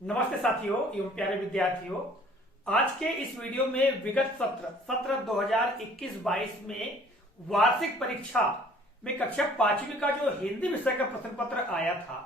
नमस्ते साथियों एवं प्यारे विद्यार्थियों। आज के इस वीडियो में विगत सत्र 2021-22 में वार्षिक परीक्षा में कक्षा 5वीं का जो हिंदी विषय का प्रश्न पत्र आया था,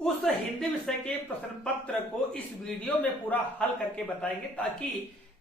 उस हिंदी विषय के प्रश्न पत्र को इस वीडियो में पूरा हल करके बताएंगे, ताकि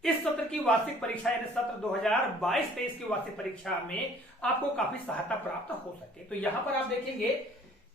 इस सत्र की वार्षिक परीक्षा यानी सत्र 2022-23 की वार्षिक परीक्षा में आपको काफी सहायता प्राप्त हो सके। तो यहाँ पर आप देखेंगे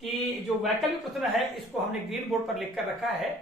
कि जो वैकल्पिक प्रश्न है इसको हमने ग्रीन बोर्ड पर लिख कर रखा है,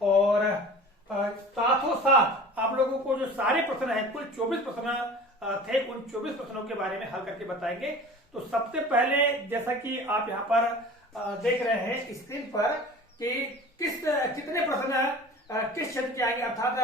और साथों साथ आप लोगों को जो सारे प्रश्न हैं, कुल 24 प्रश्न थे, उन 24 प्रश्नों के बारे में हल करके बताएंगे। तो सबसे पहले जैसा कि आप यहाँ पर देख रहे हैं स्क्रीन पर कि कितने प्रश्न किस क्षेत्र के आएंगे, अर्थात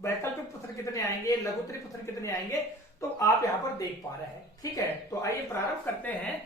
वैकल्पिक प्रश्न कितने आएंगे, लघुत्तरी प्रश्न कितने आएंगे, तो आप यहाँ पर देख पा रहे हैं। ठीक है, तो आइए प्रारंभ करते हैं।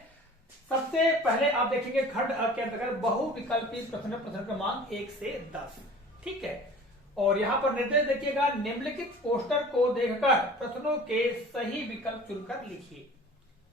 सबसे पहले आप देखेंगे खंड के अंतर्गत बहुविकल्पी प्रश्न, प्रश्न क्रमांक 1 से 10। ठीक है, और यहाँ पर निर्देश देखिएगा, निम्नलिखित पोस्टर को देखकर प्रश्नों के सही विकल्प चुनकर लिखिए।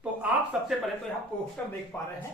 तो आप सबसे पहले तो यहाँ पोस्टर देख पा रहे हैं,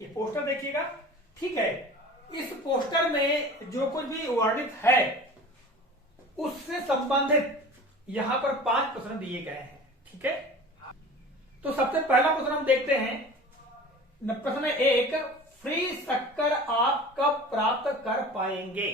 ये पोस्टर देखिएगा। ठीक है, इस पोस्टर में जो कुछ भी वर्णित है उससे संबंधित यहाँ पर 5 प्रश्न दिए गए हैं। ठीक है, तो सबसे पहला प्रश्न हम देखते हैं। प्रश्न 1, फ्री शक्कर आप कब प्राप्त कर पाएंगे?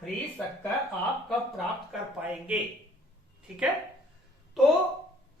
फ्री शक्कर आप कब प्राप्त कर पाएंगे? ठीक है, तो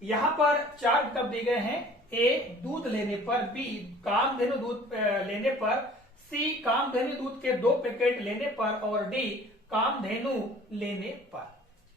यहां पर 4 विकल्प दिए गए हैं। ए, दूध लेने पर, बी, कामधेनु दूध लेने पर, सी, कामधेनु दूध के 2 पैकेट लेने पर, और डी, कामधेनु लेने पर।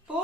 तो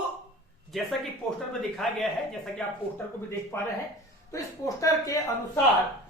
जैसा कि पोस्टर में दिखाया गया है, जैसा कि आप पोस्टर को भी देख पा रहे हैं, तो इस पोस्टर के अनुसार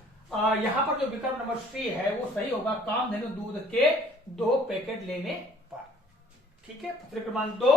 यहां पर जो विकल्प नंबर सी है वो सही होगा, कामधेनु दूध के 2 पैकेट लेने पर। ठीक है, प्रश्न क्रमांक 2,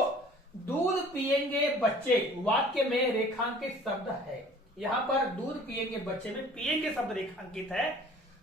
दूध पिएंगे बच्चे वाक्य में रेखांकित शब्द है। यहां पर दूध पिएंगे बच्चे में पिएंगे शब्द रेखांकित है,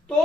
तो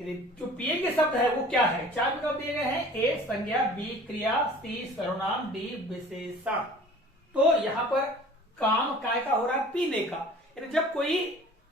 जो पिएंगे शब्द है वो क्या है? 4 विकल्प दिए गए हैं। ए, संज्ञा, बी, क्रिया, सी, सर्वनाम, डी, विशेषण। तो यहां पर काम काय का हो रहा है? पीने का। यानी जब कोई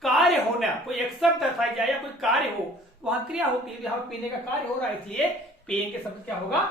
कार्य होना, कोई एक्शन दर्शाई जाए या कोई कार्य हो, वहां क्रिया होती है। यहां पीने का कार्य हो रहा है, इसलिए पिएंगे शब्द क्या होगा?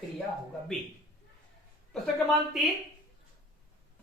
क्रिया होगा, बी। प्रश्न क्रमांक 3,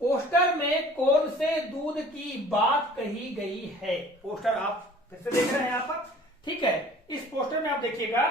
पोस्टर में कौन से दूध की बात कही गई है? पोस्टर आप फिर से देख रहे हैं यहाँ पर। ठीक है, इस पोस्टर में आप देखिएगा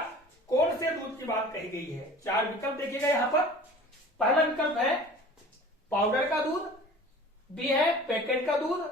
कौन से दूध की बात कही गई है। 4 विकल्प देखिएगा यहाँ पर। पहला विकल्प है पाउडर का दूध, बी है पैकेट का दूध,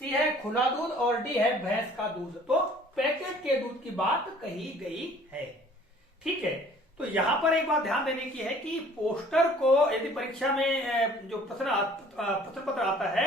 सी है खुला दूध, और डी है भैंस का दूध। तो पैकेट के दूध की बात कही गई है। ठीक है, तो यहां पर एक बात ध्यान देने की है कि पोस्टर को यदि परीक्षा में जो प्रश्न पत्र आता है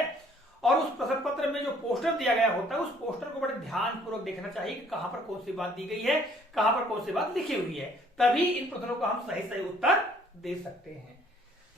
और उस प्रश्न पत्र में जो पोस्टर दिया गया होता है, उस पोस्टर को बड़े ध्यान पूर्वक देखना चाहिए कि कहां पर कौन सी बात दी गई है, कहां पर कौन सी बात लिखी हुई है, तभी इन प्रश्नों को हम सही सही उत्तर दे सकते हैं।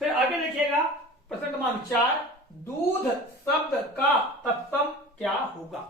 फिर आगे देखिएगा, प्रश्न क्रमांक 4, दूध शब्द का तत्सम क्या होगा?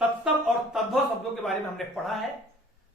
तत्सम और तद्भव शब्दों के बारे में हमने पढ़ा है।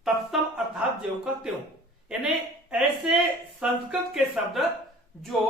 तत्सम अर्थात ज्यों का त्यों, यानी ऐसे संस्कृत के शब्द जो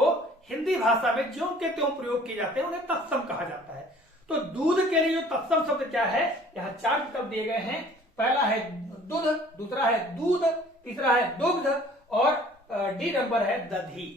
हिंदी भाषा में ज्यों के त्यों प्रयोग किए जाते हैं, उन्हें तत्सम कहा जाता है। तो दूध के लिए जो तत्सम शब्द क्या है, यहाँ 4 विकल्प दिए गए हैं। पहला है दूध, दूसरा है दूध, तीसरा है दुग्ध, और डी नंबर है दधी।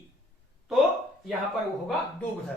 तो यहां पर वो होगा दुग्ध।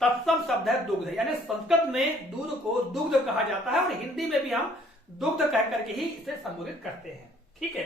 तत्सम शब्द है दुग्ध, यानी संस्कृत में दूध को दुग्ध कहा जाता है, और हिंदी में भी हम दुग्ध कह करके ही इसे संबोधित करते हैं। ठीक है,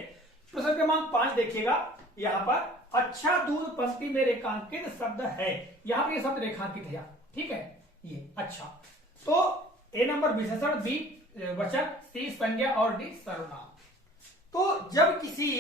प्रश्न क्रमांक 5 देखिएगा। यहाँ पर अच्छा दूध पंक्ति में रेखांकित शब्द है। यहाँ पर ये शब्द रेखांकित है। ठीक है, ये अच्छा। तो ए नंबर विशेषण, बी वचन, सी संज्ञा, और डी सर्वनाम। तो जब किसी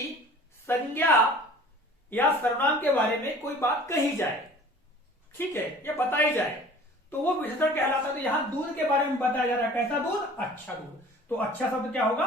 संज्ञा या सर्वनाम के बारे में कोई बात कही जाए, ठीक है, या बताई जाए, तो वो विशेषण कहलाता है। तो यहां दूध के बारे में बताया जा रहा है, कैसा दूध? अच्छा दूध। तो अच्छा शब्द क्या होगा?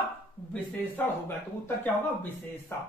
विशेषण होगा। तो उत्तर क्या होगा? विशेषण।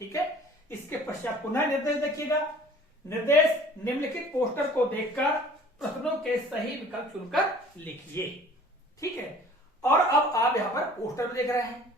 ठीक है, इसके पश्चात पुनः निर्देश देखिएगा। निर्देश, निम्नलिखित पोस्टर को देखकर प्रश्नों के सही विकल्प चुनकर लिखिए। ठीक है, और अब आप यहां पर पोस्टर देख रहे हैं।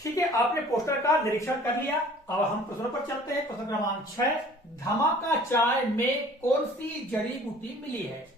ठीक है, आपने पोस्टर का निरीक्षण कर लिया। अब हम प्रश्नों पर चलते हैं। प्रश्न क्रमांक 6, धमाका चाय में कौन सी जड़ी बूटी मिली है?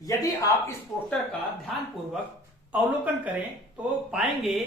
यदि आप इस पोस्टर का ध्यानपूर्वक अवलोकन करें तो पाएंगे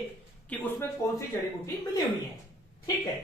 कि उसमें कौन सी जड़ी बूटी मिली हुई है। ठीक है,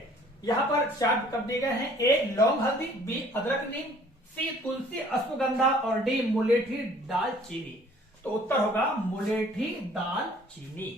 यहाँ पर 4 विकल्प दिए गए हैं। ए लौंग हल्दी, बी अदरक नीम, सी तुलसी अश्वगंधा और डी मुलेठी दालचीनी। तो उत्तर होगा मुलेठी दालचीनी।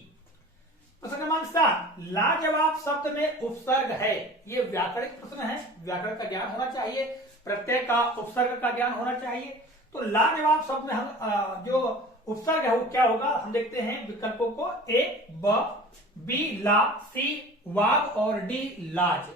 प्रश्न क्रमांक 7, लाजवाब शब्द में उपसर्ग है। ये व्याकरणिक प्रश्न है, व्याकरण का ज्ञान होना चाहिए, प्रत्यय का उपसर्ग का ज्ञान होना चाहिए। तो लाजवाब शब्द में हम जो उपसर्ग है वो क्या होगा, हम देखते हैं विकल्पों को। ए ब, बी ला, सी वाव और डी लाज।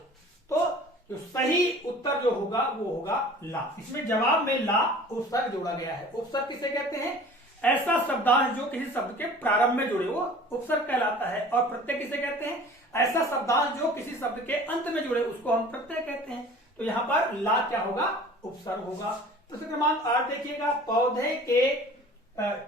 तो जो सही उत्तर जो होगा वो होगा ला। इसमें जवाब में ला उपसर्ग जोड़ा गया है। उपसर्ग किसे कहते हैं, ऐसा शब्दांश जो किसी शब्द के प्रारंभ में जुड़े वो उपसर्ग कहलाता है। और प्रत्यय किसे कहते हैं, ऐसा शब्दांश जो किसी शब्द के अंत में जुड़े उसको हम प्रत्यय कहते हैं। तो यहां पर ला क्या होगा, उपसर्ग होगा। प्रश्न क्रमांक 8 देखिएगा,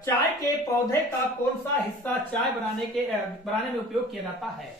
चाय के पौधे का कौन सा हिस्सा चाय बनाने में उपयोग किया जाता है।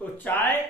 तो चाय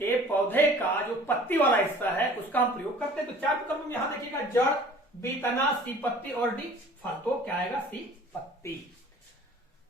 के पौधे का जो पत्ती वाला हिस्सा है उसका हम प्रयोग करते हैं। तो 4 विकल्प में यहां देखिएगा, जड़, बी तना, सी पत्ती और डी फल। तो क्या आएगा, सी पत्ती।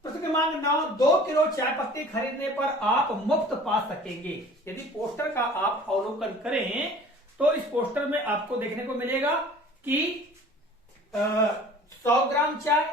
प्रश्न क्रमांक 9, 2 किलो चाय पत्ती खरीदने पर आप मुफ्त पा सकेंगे। यदि पोस्टर का आप अवलोकन करें तो इस पोस्टर में आपको देखने को मिलेगा कि 100 ग्राम चाय,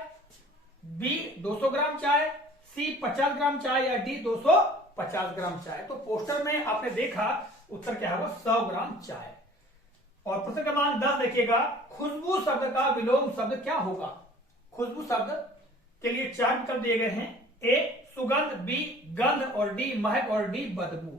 बी 200 ग्राम चाय, सी 50 ग्राम चाय या डी 250 ग्राम चाय। तो पोस्टर में आपने देखा उत्तर क्या होगा, 100 ग्राम चाय। और प्रश्न क्रमांक 10 देखिएगा, खुशबू शब्द का विलोम शब्द क्या होगा। खुशबू शब्द के लिए 4 विकल्प दिए गए हैं। ए सुगंध, बी गंध और डी महक और डी बदबू।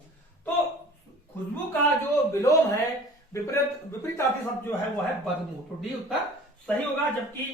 तो खुशबू का जो विलोम है, विपरीतार्थी शब्द जो है वो है बदबू। तो डी उत्तर सही होगा। जबकि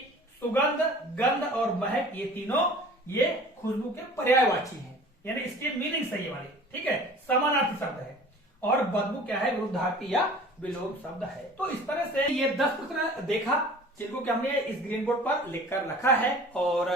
सुगंध, गंध और महक ये तीनों ये खुशबू के पर्यायवाची हैं, यानी इसके मीनिंग सही वाले, ठीक है, समानार्थी शब्द है। और बदबू क्या है, विरुद्धार्थी या विलोम शब्द है। तो इस तरह से ये 10 प्रश्न देखा जिनको कि हमने इस ग्रीन बोर्ड पर लिखकर रखा है। और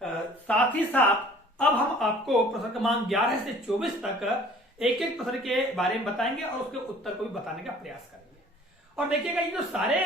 साथ ही साथ अब हम आपको प्रश्न क्रमांक 11 से 24 तक एक एक प्रश्न के बारे में बताएंगे और उसके उत्तर को भी बताने का प्रयास करेंगे। और देखिएगा ये जो सारे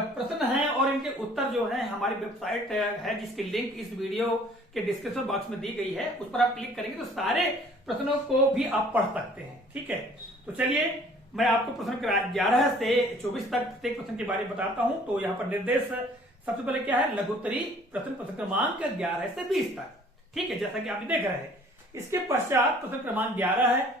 प्रश्न हैं और इनके उत्तर जो हैं हमारी वेबसाइट है जिसकी लिंक इस वीडियो के डिस्क्रिप्शन बॉक्स में दी गई है, उस पर आप क्लिक करेंगे तो सारे प्रश्नों को भी आप पढ़ सकते हैं। ठीक है, तो चलिए मैं आपको प्रश्न 11 से 24 तक प्रत्येक प्रश्न के बारे में बताता हूं। तो यहाँ पर निर्देश सबसे पहले क्या है, लघुत्तरी प्रश्न क्रमांक 11 से 20 तक। ठीक है, जैसा कि आप देख रहे हैं। इसके पश्चात प्रश्न क्रमांक 11 है,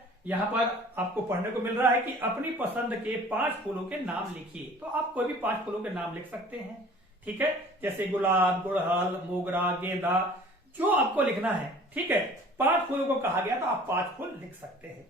यहाँ पर आपको पढ़ने को मिल रहा है कि अपनी पसंद के 5 फूलों के नाम लिखिए। तो आप कोई भी 5 फूलों के नाम लिख सकते हैं। ठीक है, जैसे गुलाब, गुड़हल, मोगरा, गेंदा, जो आपको लिखना है। ठीक है, 5 फूलों को कहा गया तो आप 5 फूल लिख सकते हैं।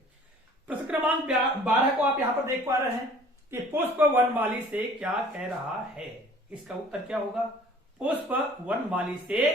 प्रश्न क्रमांक 12 को आप यहाँ पर देख पा रहे हैं कि पुष्प वनमाली से क्या कह रहा है। इसका उत्तर क्या होगा, पुष्प वनमाली से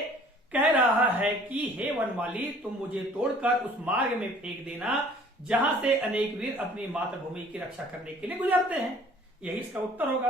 कह रहा है कि हे वनमाली, तुम मुझे तोड़कर उस मार्ग में फेंक देना जहां से अनेक वीर अपनी मातृभूमि की रक्षा करने के लिए गुजरते हैं। यही इसका उत्तर होगा।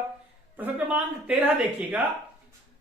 प्रश्न क्रमांक 13 देखिएगा,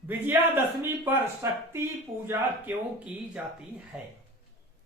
विजयादशमी पर शक्ति पूजा क्यों की जाती है।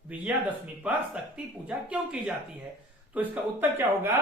विजयादशमी पर शक्ति पूजा क्यों की जाती है। तो इसका उत्तर क्या होगा,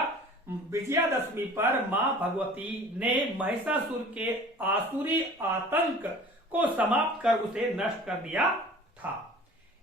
विजयादशमी पर मां भगवती ने महिषासुर के आसुरी आतंक को समाप्त कर उसे नष्ट कर दिया था।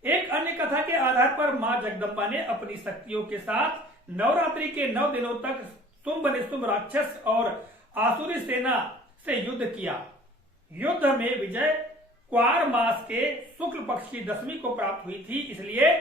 एक अन्य कथा के आधार पर मां जगदम्बा ने अपनी शक्तियों के साथ नवरात्रि के 9 दिनों तक शुंभ निशुंभ राक्षस और आसुरी सेना से युद्ध किया। युद्ध में विजय क्वार मास के शुक्ल पक्ष की दशमी को प्राप्त हुई थी, इसलिए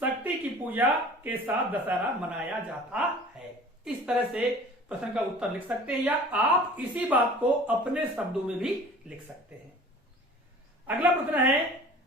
शक्ति की पूजा के साथ दशहरा मनाया जाता है। इस तरह से प्रश्न का उत्तर लिख सकते हैं या आप इसी बात को अपने शब्दों में भी लिख सकते हैं। अगला प्रश्न है,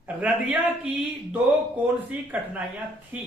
रदिया की 2 कौन सी कठिनाइयां थी।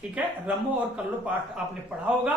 ठीक है, रम्मो और कल्लो पाठ आपने पढ़ा होगा,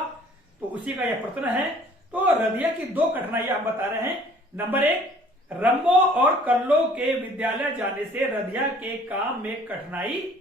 तो उसी का यह प्रश्न है। तो रदिया की 2 कठिनाइयां हम बता रहे हैं। नंबर 1, रम्मो और कल्लो के विद्यालय जाने से रदिया के काम में कठिनाई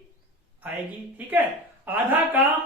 आएगी। ठीक है, आधा काम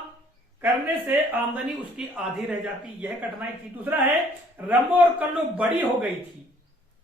करने से आमदनी उसकी आधी रह जाती, यह कठिनाई थी। दूसरा है, रम्मो और कल्लो बड़ी हो गई थी।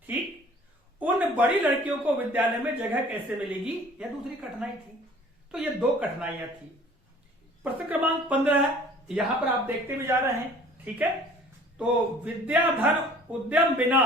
ठीक, उन बड़ी लड़कियों को विद्यालय में जगह कैसे मिलेगी, यह दूसरी कठिनाई थी। तो ये 2 कठिनाइयां थी। प्रश्न क्रमांक 15 यहां पर आप देखते भी जा रहे हैं। ठीक है, तो विद्या धन उद्यम बिना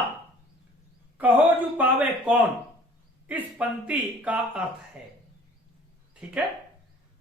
कहो जो पावे कौन, इस पंक्ति का अर्थ है। ठीक है,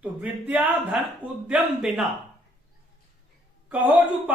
तो विद्या धन उद्यम बिना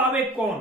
पावे कौन।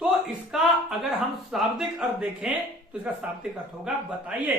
तो इसका अगर हम शाब्दिक अर्थ देखें तो इसका शाब्दिक अर्थ होगा बताइए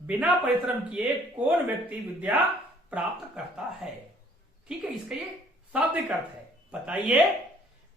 बिना परिश्रम किए कौन व्यक्ति विद्या प्राप्त करता है। ठीक है, इसका ये शाब्दिक अर्थ है, बताइए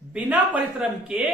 बिना परिश्रम के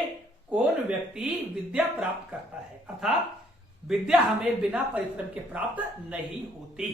कौन व्यक्ति विद्या प्राप्त करता है, अर्थात विद्या हमें बिना परिश्रम के प्राप्त नहीं होती।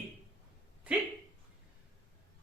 ठीक,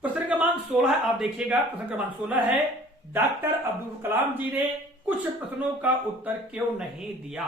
प्रश्न क्रमांक 16 आप देखिएगा। प्रश्न क्रमांक 16 है डॉक्टर अब्दुल कलाम जी ने कुछ प्रश्नों का उत्तर क्यों नहीं दिया।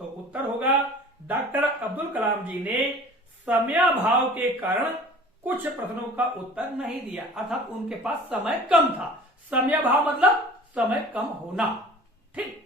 तो उत्तर होगा डॉक्टर अब्दुल कलाम जी ने समयाभाव के कारण कुछ प्रश्नों का उत्तर नहीं दिया, अर्थात उनके पास समय कम था। समयाभाव मतलब समय कम होना। ठीक,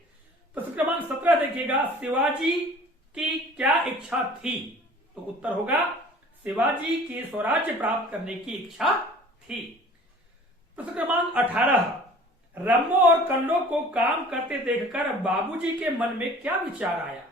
प्रश्न क्रमांक 17 देखिएगा शिवाजी की क्या इच्छा थी। तो उत्तर होगा शिवाजी की स्वराज्य प्राप्त करने की इच्छा थी। प्रश्न क्रमांक 18 रम्मो और कल्लो को काम करते देखकर बाबूजी के मन में क्या विचार आया।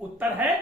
उत्तर है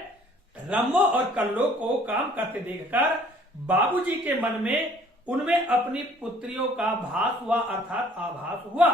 रम्मो और कल्लो को काम करते देखकर बाबूजी के मन में उनमें अपनी पुत्रियों का भास हुआ, अर्थात आभास हुआ।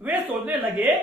वे सोचने लगे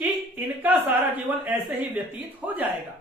कि इनका सारा जीवन ऐसे ही व्यतीत हो जाएगा,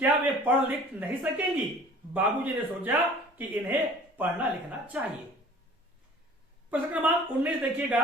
क्या वे पढ़ लिख नहीं सकेंगी। बाबूजी ने सोचा कि इन्हें पढ़ना लिखना चाहिए। प्रश्न क्रमांक 19 देखिएगा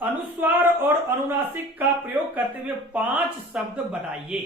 अनुस्वार और अनुनासिक का प्रयोग करते हुए 5 शब्द बनाइए।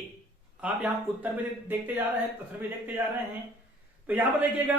आप यहां उत्तर में देखते जा रहे हैं, प्रश्न में देखते जा रहे हैं। तो यहां पर देखिएगा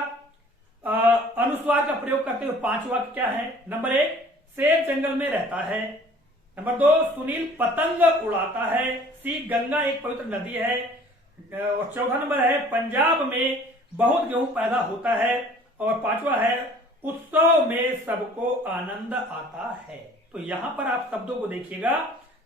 अनुस्वार का प्रयोग करते हुए 5 वाक्य क्या है। नंबर 1 शेर जंगल में रहता है। नंबर 2 सुनील पतंग उड़ाता है। सी गंगा एक पवित्र नदी है। और चौथा नंबर है पंजाब में बहुत गेहूं पैदा होता है। और 5वां है उत्सव में सबको आनंद आता है। तो यहां पर आप शब्दों को देखिएगा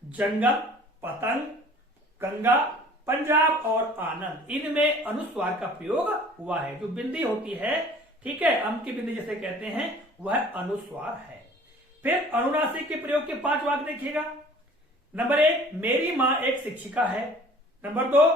जंगल, पतंग, गंगा, पंजाब और आनंद, इनमें अनुस्वार का प्रयोग हुआ है। जो बिंदी होती है, ठीक है, अम की बिंदी जिसे कहते हैं, वह अनुस्वार है। फिर अनुनासिक के प्रयोग के 5 वाक्य देखिएगा। नंबर 1 मेरी मां एक शिक्षिका है। नंबर 2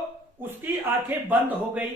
उसकी आंखें बंद हो गई।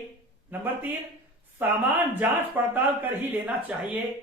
नंबर 3 सामान जांच पड़ताल कर ही लेना चाहिए।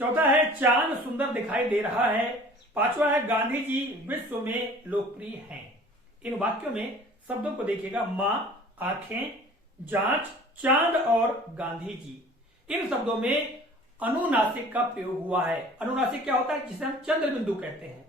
चौथा है चांद सुंदर दिखाई दे रहा है। 5वां है गांधी जी विश्व में लोकप्रिय हैं। इन वाक्यों में शब्दों को देखिएगा मां, आंखें, जांच, चांद और गांधी जी। इन शब्दों में अनुनासिक का प्रयोग हुआ है। अनुनासिक क्या होता है, जिसे हम चंद्र बिंदु कहते हैं।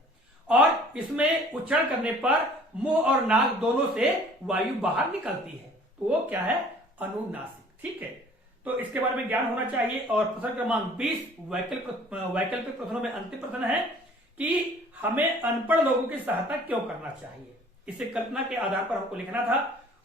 और इसमें उच्चारण करने पर मुंह और नाक दोनों से वायु बाहर निकलती है, तो वो क्या है, अनुनासिक। ठीक है, तो इसके बारे में ज्ञान होना चाहिए। और प्रश्न क्रमांक 20 वैकल्पिक प्रश्नों में अंतिम प्रश्न है कि हमें अनपढ़ लोगों की सहायता क्यों करना चाहिए। इसे कल्पना के आधार पर हमको लिखना था।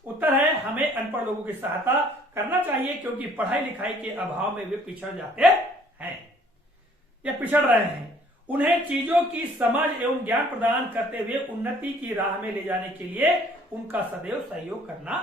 उत्तर है हमें अनपढ़ लोगों की सहायता करना चाहिए क्योंकि पढ़ाई लिखाई के अभाव में वे पिछड़ जाते हैं या पिछड़ रहे हैं। उन्हें चीजों की समझ एवं ज्ञान प्रदान करते हुए उन्नति की राह में ले जाने के लिए उनका सदैव सहयोग करना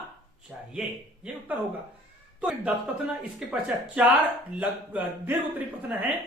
चाहिए। ये उत्तर होगा। तो 10 प्रश्न, इसके पश्चात 4 दीर्घ उत्तरी प्रश्न हैं।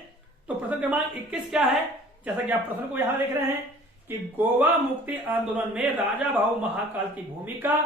तो प्रश्न क्रमांक 21 क्या है, जैसा कि आप प्रश्न को यहां देख रहे हैं कि गोवा मुक्ति आंदोलन में राजा भाऊ महाकाल की भूमिका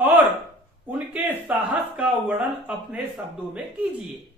और उनके साहस का वर्णन अपने शब्दों में कीजिए।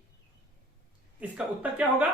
इसका उत्तर क्या होगा,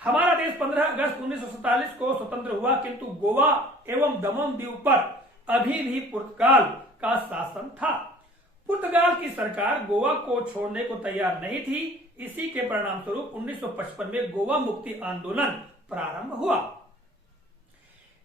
हमारा देश 15 अगस्त 1947 को स्वतंत्र हुआ, किंतु गोवा एवं दमन द्वीप पर अभी भी पुर्तगाल का शासन था। पुर्तगाल की सरकार गोवा को छोड़ने को तैयार नहीं थी। इसी के परिणाम स्वरूप 1955 में गोवा मुक्ति आंदोलन प्रारंभ हुआ।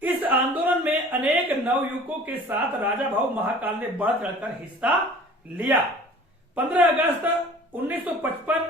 इस आंदोलन में अनेक नवयुवकों के साथ राजा भाऊ महाकाल ने बढ़ चढ़कर हिस्सा लिया। 15 अगस्त 1955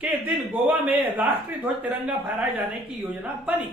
के दिन गोवा में राष्ट्रीय ध्वज तिरंगा फहराए जाने की योजना बनी।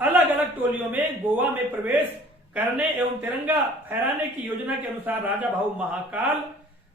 अलग अलग टोलियों में गोवा में प्रवेश करने एवं तिरंगा फहराने की योजना के अनुसार राजा भाऊ महाकाल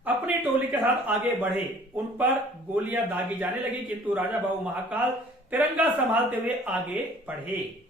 अपनी टोली के साथ आगे बढ़े। उन पर गोलियां दागी जाने लगी, किंतु राजा भाऊ महाकाल तिरंगा संभालते हुए आगे बढ़े।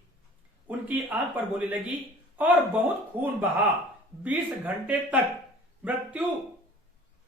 उनकी आंख पर गोली लगी और बहुत खून बहा। 20 घंटे तक मृत्यु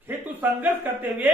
हेतु संघर्ष करते हुए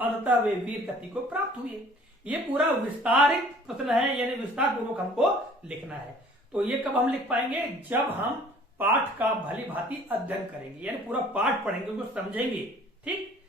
अंततः वे वीर गति को प्राप्त हुए। ये पूरा विस्तारित प्रश्न है, यानी विस्तार पूर्वक हमको लिखना है। तो ये कब हम लिख पाएंगे, जब हम पाठ का भली भांति अध्ययन करेंगे, यानी पूरा पाठ पढ़ेंगे, उसको समझेंगे। ठीक,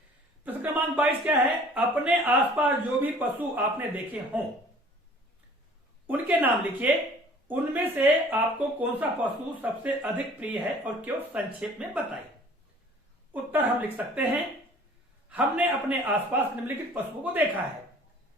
प्रश्न क्रमांक 22 क्या है, अपने आसपास जो भी पशु आपने देखे हों उनके नाम लिखिए उनमें से आपको कौन सा पशु सबसे अधिक प्रिय है और क्यों, संक्षेप में बताइए। उत्तर हम लिख सकते हैं, हमने अपने आसपास निम्नलिखित पशुओं को देखा है।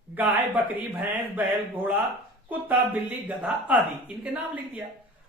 गाय, बकरी, भैंस, बैल, घोड़ा, कुत्ता, बिल्ली, गधा आदि, इनके नाम लिख दिया।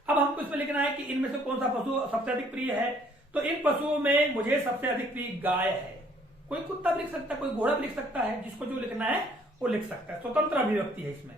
अब हमको इसमें लिखना है कि इनमें से कौन सा पशु सबसे अधिक प्रिय है। तो इन पशुओं में मुझे सबसे अधिक प्रिय गाय है। कोई कुत्ता भी लिख सकता है, कोई घोड़ा भी लिख सकता है, जिसको जो लिखना है वो लिख सकता है, स्वतंत्र अभिव्यक्ति है इसमें।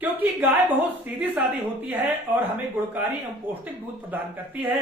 क्योंकि गाय बहुत सीधी सादी होती है और हमें गुणकारी एवं पौष्टिक दूध प्रदान करती है।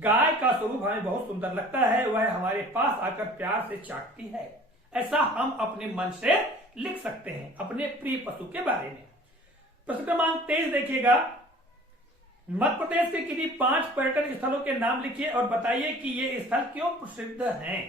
गाय का स्वरूप हमें बहुत सुंदर लगता है, वह हमारे पास आकर प्यार से चाटती है। ऐसा हम अपने मन से लिख सकते हैं अपने प्रिय पशु के बारे में। प्रश्न क्रमांक 23 देखिएगा, मध्य प्रदेश के किन्हीं 5 पर्यटन स्थलों के नाम लिखिए और बताइए कि ये स्थल क्यों प्रसिद्ध हैं।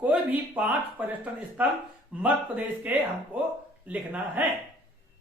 कोई भी 5 पर्यटन स्थल मध्य प्रदेश के हमको लिखना है।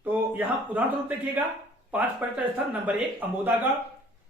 तो यहां उदाहरण स्वरूप देखिएगा, 5 पर्यटन स्थल। नंबर 1 अमोदागढ़,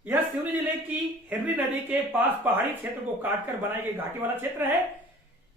यह सिवनी जिले की हिरनी नदी के पास पहाड़ी क्षेत्र को काटकर बनाई गई घाटी वाला क्षेत्र है।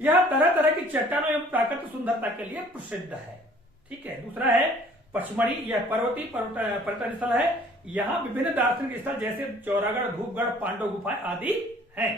यह तरह तरह की चट्टानों एवं प्राकृतिक सुंदरता के लिए प्रसिद्ध है। ठीक है। दूसरा है पचमढ़ी, यह पर्वतीय पर्यटन स्थल है। यहाँ विभिन्न दार्शनिक स्थल जैसे चौरागढ़, धूपगढ़, पांडव गुफाएं आदि हैं।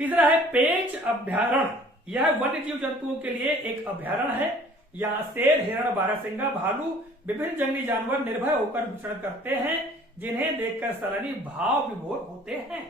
तीसरा है पेंच अभ्यारण्य, यह वन्य जीव जंतुओं के लिए एक अभ्यारण्य है। यहाँ शेर, हिरण, बारहसिंगा, भालू, विभिन्न जंगली जानवर निर्भय होकर विचरण करते हैं, जिन्हें देखकर सैलानी भाव विभोर होते हैं।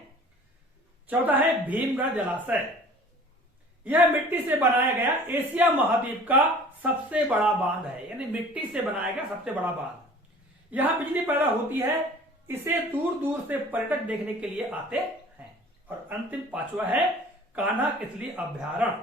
चौथा है भीमगढ़ जलाशय, यह मिट्टी से बनाया गया एशिया महाद्वीप का सबसे बड़ा बांध है, यानी मिट्टी से बनाया गया सबसे बड़ा बांध। यहां बिजली पैदा होती है, इसे दूर दूर से पर्यटक देखने के लिए आते हैं। और अंतिम 5वां है कान्हा कितली अभ्यारण्य,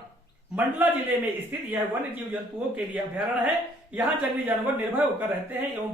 मंडला जिले में स्थित यह वन्य जीव जंतुओं के लिए अभ्यारण्य है। यहाँ जंगली जानवर निर्भय होकर रहते हैं एवं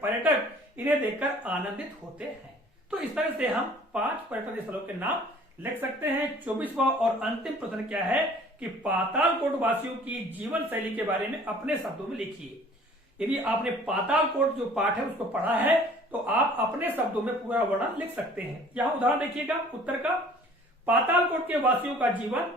पर्यटक इन्हें देखकर आनंदित होते हैं। तो इस तरह से हम 5 पर्यटन स्थलों के नाम लिख सकते हैं। 24वां और अंतिम प्रश्न क्या है कि पातालकोट वासियों की जीवन शैली के बारे में अपने शब्दों में लिखिए। यदि आपने पातालकोट जो पाठ है उसको पढ़ा है तो आप अपने शब्दों में पूरा वर्णन लिख सकते हैं। यहां उदाहरण देखिएगा उत्तर का, पातालकोट के वासियों का जीवन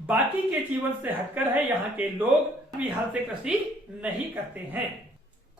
बाकी के जीवन से हटकर है। यहाँ के लोग भी हल से कृषि नहीं करते हैं।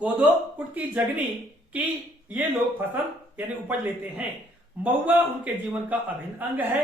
कोदो, कुटकी, जगनी की ये लोग फसल यानी उपज लेते हैं। महुआ उनके जीवन का अभिन्न अंग है।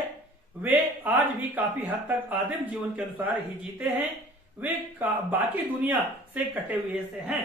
वे आज भी काफी हद तक आदिम जीवन के अनुसार ही जीते हैं। वे बाकी दुनिया से कटे हुए से हैं।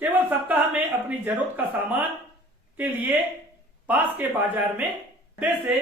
केवल सप्ताह में अपनी जरूरत का सामान के लिए पास के बाजार में अड्डे से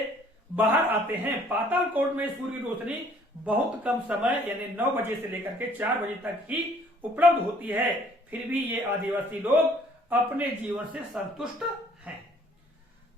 बाहर आते हैं। पातालकोट में सूर्य रोशनी बहुत कम समय यानी 9 बजे से लेकर के 4 बजे तक ही उपलब्ध होती है। फिर भी ये आदिवासी लोग अपने जीवन से संतुष्ट हैं।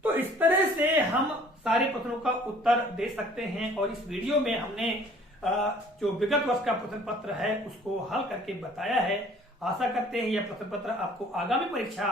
तो इस तरह से हम सारे प्रश्नों का उत्तर दे सकते हैं। और इस वीडियो में हमने जो विगत वर्ष का प्रश्न पत्र है उसको हल करके बताया है। आशा करते हैं यह प्रश्न पत्र आपको आगामी परीक्षा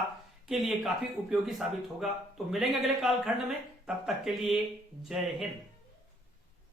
के लिए काफी उपयोगी साबित होगा। तो मिलेंगे अगले कालखंड में, तब तक के लिए जय हिंद।